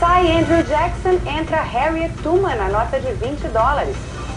Sai Andrew Jackson, entra Harriet Tubman na nota de $20.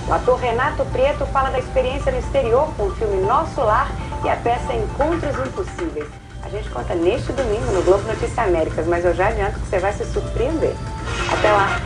O ator Renato Prieto fala da experiência no exterior com o filme Nosso Lar e a peça Encontros Impossíveis. A gente conta neste domingo no Globo Notícias Américas, mas eu já adianto que você vai se surpreender. Até lá!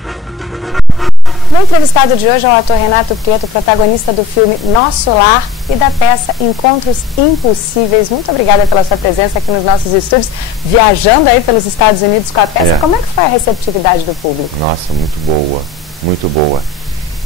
No entrevistado de hoje é o ator Renato Prieto, protagonista do filme Nosso Lar e da peça Encontros Impossíveis. Muito obrigada pela sua presença aqui nos nossos estúdios, viajando aí pelos Estados Unidos com a peça. Como é que foi a receptividade do público? Nossa, muito boa, muito boa.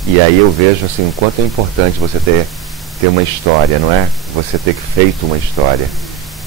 E aí eu vejo assim, o quanto é importante você ter uma história, não é? Você ter feito uma história.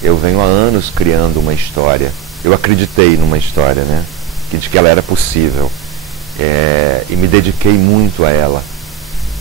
Eu venho há anos criando uma história. Eu acreditei numa história, né? De que ela era possível. E me dediquei muito a ela.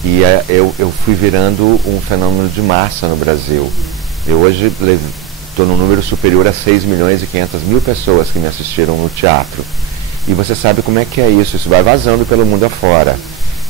E eu fui virando um fenômeno de massa no Brasil. Eu hoje estou num número superior a 6.500.000 pessoas que me assistiram no teatro. E você sabe como é que é isso. Isso vai vazando pelo mundo afora.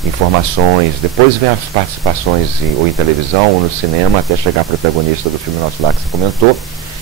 Informações, depois vem as participações ou em televisão ou no cinema, até chegar a protagonista do filme Nosso Lar, que você comentou,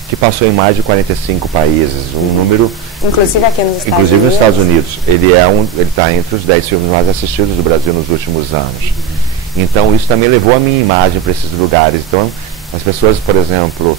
que passou em mais de 45 países, um número... Inclusive aqui nos Estados Unidos. Inclusive nos Estados Unidos. Ele está entre os 10 filmes mais assistidos do Brasil nos últimos anos. Então isso também levou a minha imagem para esses lugares. Então as pessoas, por exemplo,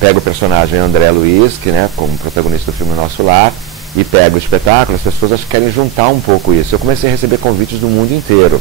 pegam o personagem André Luiz, que, né, como protagonista do filme Nosso Lar, e pega o espetáculo, as pessoas acho que querem juntar um pouco isso. Eu comecei a receber convites do mundo inteiro.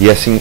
E assim,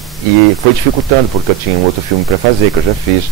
foi dificultando, porque eu tinha um outro filme para fazer, que eu já fiz,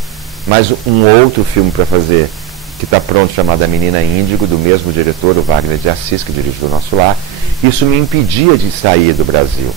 mas um outro filme para fazer, que está pronto, chamado A Menina Índigo, do mesmo diretor, o Wagner de Assis, que dirige o Nosso Lar. Isso me impedia de sair do Brasil,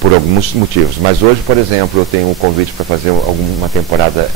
por alguns motivos. Mas hoje, por exemplo, eu tenho um convite para fazer uma temporada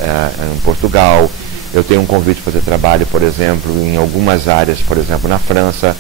em Portugal, eu tenho um convite para fazer trabalho, por exemplo, em algumas áreas, por exemplo, na França,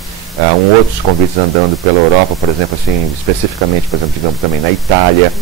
outros convites andando pela Europa, por exemplo, assim, especificamente, por exemplo, digamos, também na Itália.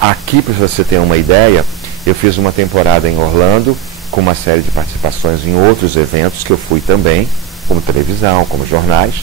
Aqui, para você ter uma ideia, eu fiz uma temporada em Orlando, com uma série de participações em outros eventos que eu fui também, como televisão, como jornais.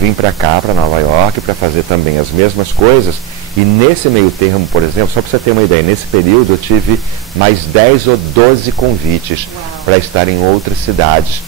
Vim para cá, para Nova York, para fazer também as mesmas coisas. E nesse meio termo, por exemplo, só para você ter uma ideia, nesse período eu tive mais 10 ou 12 convites para estar em outras cidades.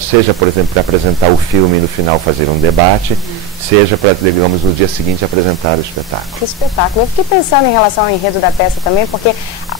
Seja, por exemplo, para apresentar o filme e no final fazer um debate, seja para, digamos, no dia seguinte apresentar o espetáculo. Que espetáculo. Eu fiquei pensando em relação ao enredo da peça também, porque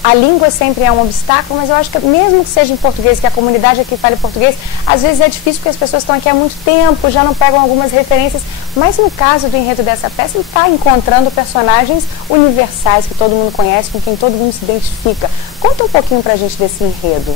a língua sempre é um obstáculo, mas eu acho que mesmo que seja em português, que a comunidade aqui fale português, às vezes é difícil porque as pessoas estão aqui há muito tempo, já não pegam algumas referências, mas no caso do enredo dessa peça, ele está encontrando personagens universais que todo mundo conhece, com quem todo mundo se identifica. Conta um pouquinho pra gente desse enredo.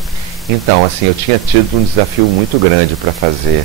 Então, assim, eu tinha tido um desafio muito grande para fazer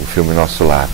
o filme Nosso Lar.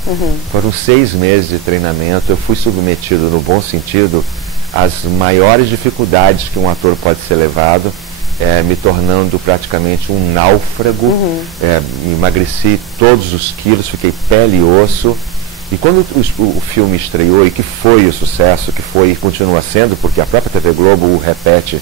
Foram 6 meses de treinamento, eu fui submetido, no bom sentido, às maiores dificuldades que um ator pode ser levado, me tornando praticamente um náufrago, emagreci todos os quilos, fiquei pele e osso. E quando o filme estreou, e que foi o sucesso, que foi e continua sendo, porque a própria TV Globo o repete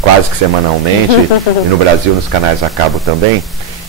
quase que semanalmente, e no Brasil nos canais a cabo também,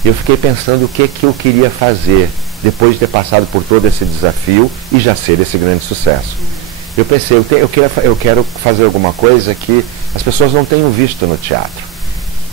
eu fiquei pensando o que eu queria fazer depois de ter passado por todo esse desafio e já ser esse grande sucesso. Eu pensei, eu quero fazer alguma coisa que as pessoas não tenham visto no teatro.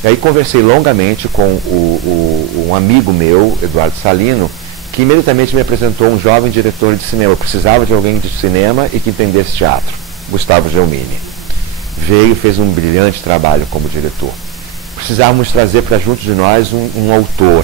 E aí conversei longamente com um amigo meu, Eduardo Salino, que imediatamente me apresentou um jovem diretor de cinema. Eu precisava de alguém de cinema e que entendesse teatro, Gustavo Gelmini. Veio, fez um brilhante trabalho como diretor. Precisávamos trazer para junto de nós um autor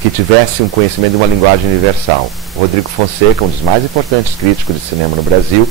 que tivesse um conhecimento de uma linguagem universal. O Rodrigo Fonseca, um dos mais importantes críticos de cinema no Brasil,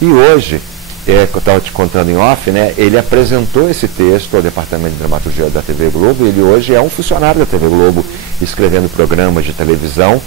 e hoje, que eu estava te contando em off, né, ele apresentou esse texto ao Departamento de Dramaturgia da TV Globo, e ele hoje é um funcionário da TV Globo, escrevendo programas de televisão,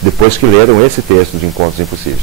depois que leram esse texto de Encontros Impossíveis.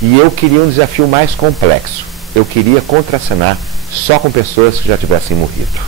E eu queria um desafio mais complexo. Eu queria contracenar só com pessoas que já tivessem morrido.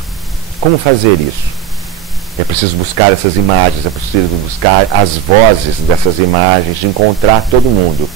Como fazer isso? É preciso buscar essas imagens, é preciso buscar as vozes dessas imagens, de encontrar todo mundo.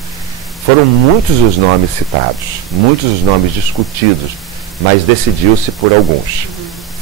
Foram muitos os nomes citados, muitos os nomes discutidos, mas decidiu-se por alguns.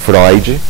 Freud,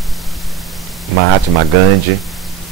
Mahatma Gandhi,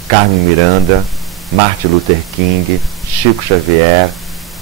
Carmen Miranda, Martin Luther King, Chico Xavier,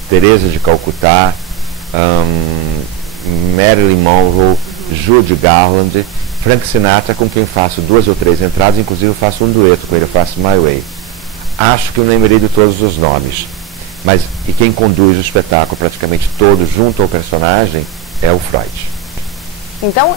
Teresa de Calcutá, Marilyn Monroe, Judy Garland, Frank Sinatra, com quem faço 2 ou 3 entradas, inclusive eu faço um dueto com ele, eu faço My Way. Acho que eu lembrei de todos os nomes, E quem conduz o espetáculo praticamente todo junto ao personagem é o Freud. Então,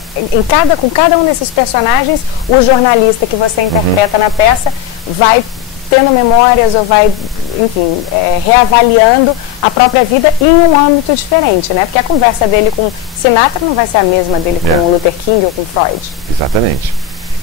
com cada um desses personagens, o jornalista que você interpreta na peça vai tendo memórias ou vai, enfim, reavaliando a própria vida em um âmbito diferente, né? Porque a conversa dele com Sinatra não vai ser a mesma dele com o Luther King ou com Freud. Exatamente.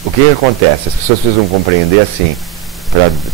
O que acontece? As pessoas precisam compreender assim,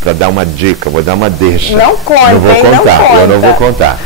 para dar uma dica, vou dar uma deixa. Não conta, não vou contar, não conta. Eu não vou contar.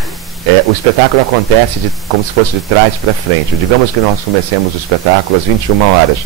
O espetáculo acontece como se fosse de trás para frente. Digamos que nós comecemos o espetáculo às 21 horas.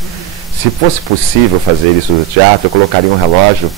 Se fosse possível fazer isso no teatro, eu colocaria um relógio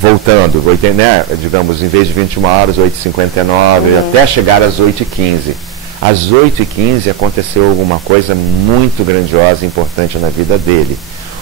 voltando, né? Digamos, em vez de 21 horas, 8h59, até chegar às 8h15. Às 8h15 aconteceu alguma coisa muito grandiosa e importante na vida dele,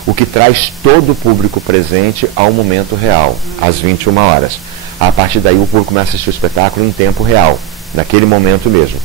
o que traz todo o público presente ao momento real, às 21 horas. A partir daí o público começa a assistir o espetáculo em tempo real, naquele momento mesmo.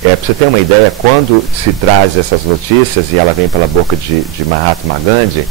Para você ter uma ideia, quando se traz essas notícias e ela vem pela boca de Mahatma Gandhi,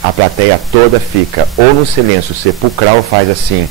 a plateia toda fica ou no silêncio sepulcral, faz assim,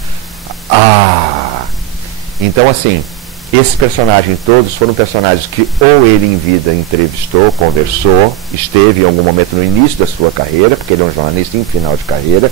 Então, assim, esses personagens todos foram personagens que ou ele em vida entrevistou, conversou, esteve em algum momento no início da sua carreira, porque ele é um jornalista em final de carreira,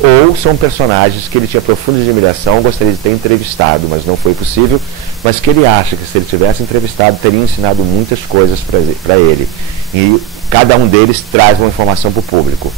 ou são personagens que ele tinha profunda admiração, gostaria de ter entrevistado, mas não foi possível, mas que ele acha que se ele tivesse entrevistado, teria ensinado muitas coisas para ele. E cada um deles traz uma informação para o público.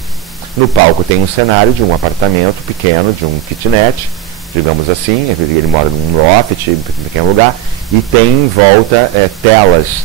No palco tem um cenário de um apartamento pequeno, de um kitnet, digamos assim, ele mora num loft, em um pequeno lugar, e tem em volta telas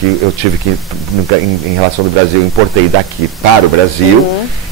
que eu tive que, em relação ao Brasil, importei daqui para o Brasil,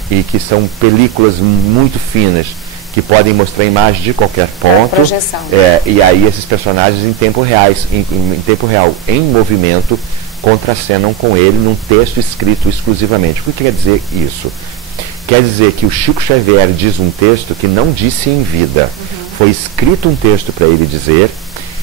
e que são películas muito finas, que podem mostrar imagens de qualquer ponto. Projeção. E aí esses personagens em tempo real, em movimento, contracenam com ele num texto escrito exclusivamente. O que quer dizer isso? Quer dizer que o Chico Xavier diz um texto que não disse em vida. Foi escrito um texto para ele dizer,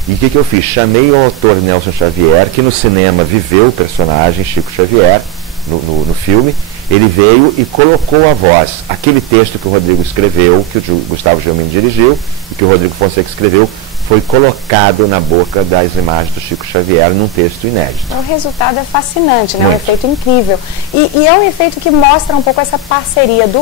e o que eu fiz? Chamei o autor Nelson Xavier, que no cinema viveu o personagem Chico Xavier, no filme. Ele veio e colocou a voz. Aquele texto que o Rodrigo escreveu, que o Gustavo Gelmin dirigiu, e que o Rodrigo Fonseca escreveu, foi colocado na boca das imagens do Chico Xavier num texto inédito. O resultado é fascinante, né? É um Muito. efeito incrível. E é um efeito que mostra um pouco essa parceria do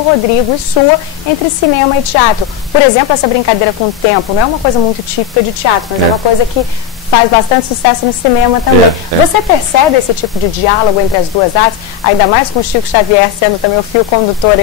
Rodrigo e sua entre cinema e teatro. Por exemplo, essa brincadeira com o tempo não é uma coisa muito típica de teatro, mas é uma coisa que faz bastante sucesso no cinema também. Você percebe esse tipo de diálogo entre as duas artes, ainda mais com o Chico Xavier sendo também o fio condutor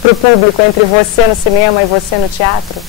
para o público, entre você no cinema e você no teatro?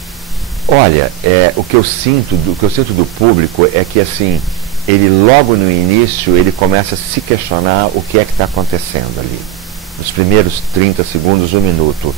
Olha, o que eu sinto do público é que, assim, ele logo no início, ele começa a se questionar o que é que está acontecendo ali. Nos primeiros 30 segundos, 1 minuto.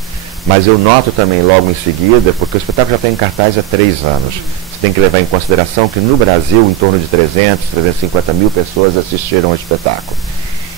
Mas eu noto também logo em seguida, porque o espetáculo já está em cartaz há 3 anos. Você tem que levar em consideração que no Brasil, em torno de 350 mil pessoas assistiram ao espetáculo.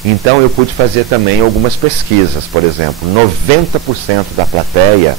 Então eu pude fazer também algumas pesquisas. Por exemplo, 90% da plateia,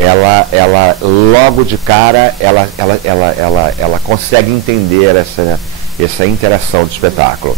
ela logo de cara, ela consegue entender essa interação do espetáculo.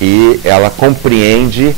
E ela compreende,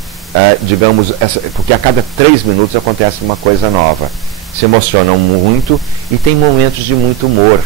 digamos, porque a cada 3 minutos acontece uma coisa nova. Se emocionam muito e tem momentos de muito humor,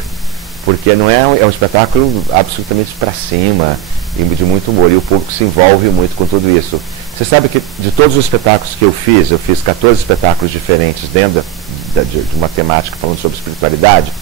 porque não é um espetáculo absolutamente para cima, e de muito humor, e o público se envolve muito com tudo isso. Você sabe que de todos os espetáculos que eu fiz 14 espetáculos diferentes dentro de uma temática falando sobre espiritualidade.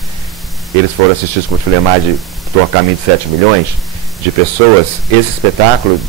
Eles foram assistidos, como eu falei, mais de a caminho de 7 milhões de pessoas. Esse espetáculo,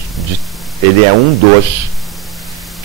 ele é um dos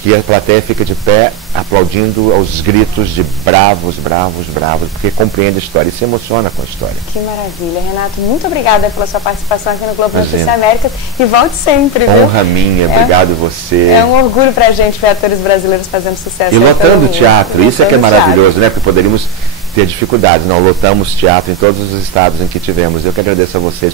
que a plateia fica de pé aplaudindo aos gritos de bravos, bravos, bravos, porque compreende a história e se emociona com a história. Que maravilha, Renato. Muito obrigada pela sua participação aqui no Globo Notícias Américas e volte sempre, viu? Honra minha, obrigado você. É um orgulho pra gente ver atores brasileiros fazendo sucesso. E lotando o teatro, isso é que é maravilhoso, né? Porque poderíamos ter dificuldades. Não, lotamos teatro em todos os estados em que tivemos. Eu que agradeço a vocês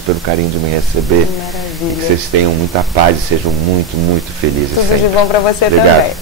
pelo carinho de me receber. Que maravilha. E que vocês tenham muita paz e sejam muito, muito felizes. Tudo sempre. de bom para você também.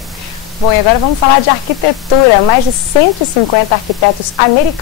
Bom, e agora vamos falar de arquitetura. Mais de 150 arquitetos americanos